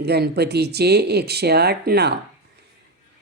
गणपतीचे 108 नाव.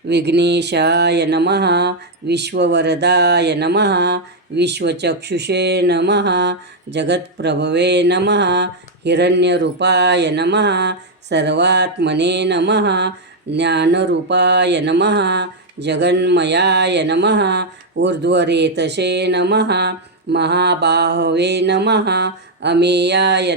विघ्नेशाय नमः, विश्ववरदाय नमः, विश्वचक्षुषे नमः, जगत्प्रभवे नमः, हिरण्यरूपाय नमः, सर्वात्मने नमः, ज्ञानरूपाय नमः, जगन्मयाय नमः, ऊर्ध्वरेतसे नमः, महाबाहवे नमः, अमेयाय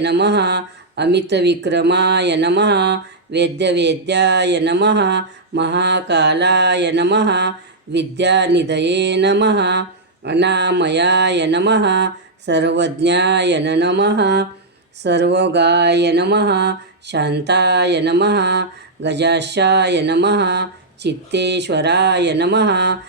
नमः, अमितविक्रमाय नमः, वेद्यवेद्याय नमः, महाकालाय नमः, विद्यानिधये नमः, अनामयाय नमः, सर्वज्ञाय नमः, सर्वगाय नमः, शांताय नमः, गजाशाय नमः, चित्तेश्वराय नमः,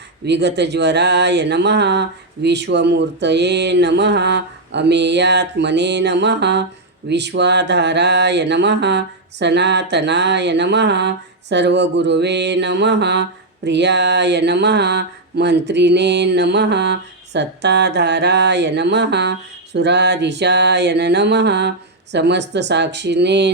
विगतज्वराय नमः, विश्वमूर्तये नमः, अमेयात्मने नमः, विश्वाधाराय नमः, सनातनाय नमः, सर्वगुरुवे नमः, प्रियाय नमः, मंत्रिणे नमः, सत्ताधाराय नमः, सुराधीशाय नमः, समस्त साक्षिणे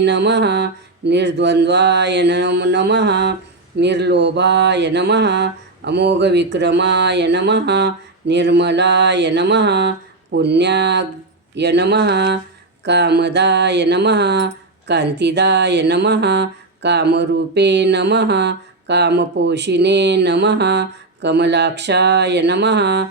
नमः, निर्द्वंद्वाय नमः, निर्लोभाय नमः, अमोघविक्रमाय नमः, निर्मलाय नमः, पुण्याय नमः, कामदाय नमः, कांतिदाय नमः, कामरूपे नमः, कामपोषिणे नमः, कमलाक्षाय नमः,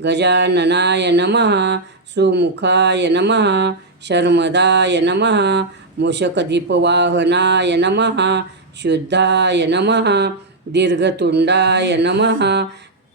गजाननाय नमः, सुमुखाय नमः, शर्मदाय नमः, मूषकदीपवाहनाय नमः, शुद्धाय नमः, दीर्घतुंडाय नमः,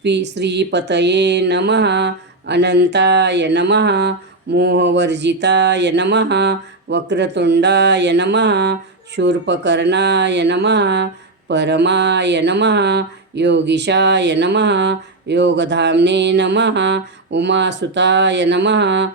श्रीपतये नमः, अनंताय नमः, मोहवर्जिताय नमः, वक्रतुंडाय नमः, शूर्पकर्णाय नमः, परमाय नमः, योगीशाय नमः, योगधाम्ने नमः, उमासुताय नमः,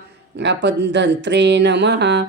अपदंत्रे नमः,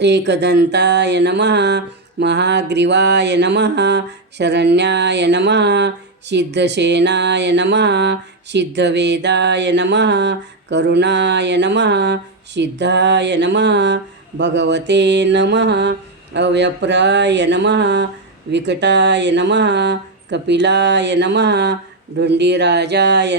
एकदंताय नमः, महाग्रीवाय नमः, शरण्याय नमः, सिद्धसेनाय नमः, सिद्धवेदाय नमः, करुणाय नमः, सिद्धाय नमः, भगवते नमः, अव्यप्राय नमः, विकटाय नमः, कपिलाय नमः, ढुंडीराजाय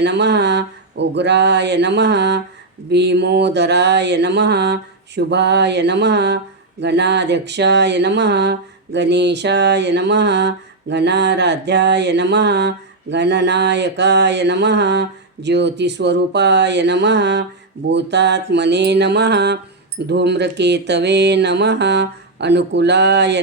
नमः, उग्राय नमः, भीमोदराय नमः, शुभाय नमः, गणाध्यक्षाय नमः, गणेशाय नमः, गणाराध्याय नमः, गणनायकाय नमः, ज्योतिस्वरूपाय नमः, भूतात्मने नमः, धूम्रकेतवे नमः, अनुकूलाय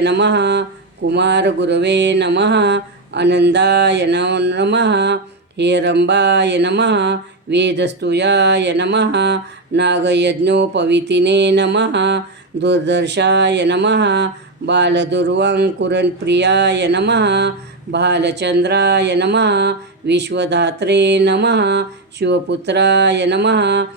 नमः, कुमारगुरवे नमः, आनंदाय नमः, हेरंबाय नमः, वेदस्तुयाय नमः, नागयज्ञोपवीतिने नमः, दुर्दर्शाय नमः, बालदुर्वांकुरप्रियाय नमः, भालचंद्राय नमः, विश्वधात्रे नमः, शिवपुत्राय नमः,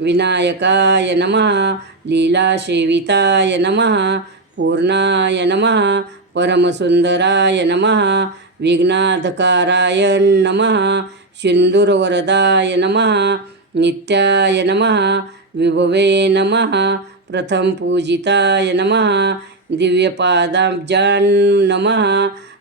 विनायकाय नमः, लीलासेविताय नमः, पूर्णाय नमः, परमसुंदराय नमः, विघ्नाधकाराय नमः, सिंदूरवरदाय नमः, नित्याय नमः, विभवे नमः, प्रथम पूजिताय नमः, दिव्यपादाब्जान् नमः,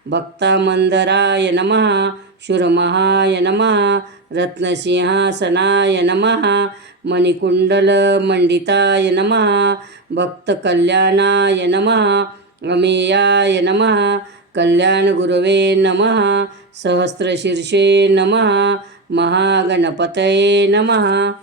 भक्तामंदराय नमः, शूरमहाय नमः, रत्नसिंहासनाय नमः, मणिकुंडलमंडिताय नमः, भक्तकल्याणाय नमः, अमेयाय नमः, कल्याणगुरवे नमः, सहस्रशीर्षे नमः, महागणपतये नमः.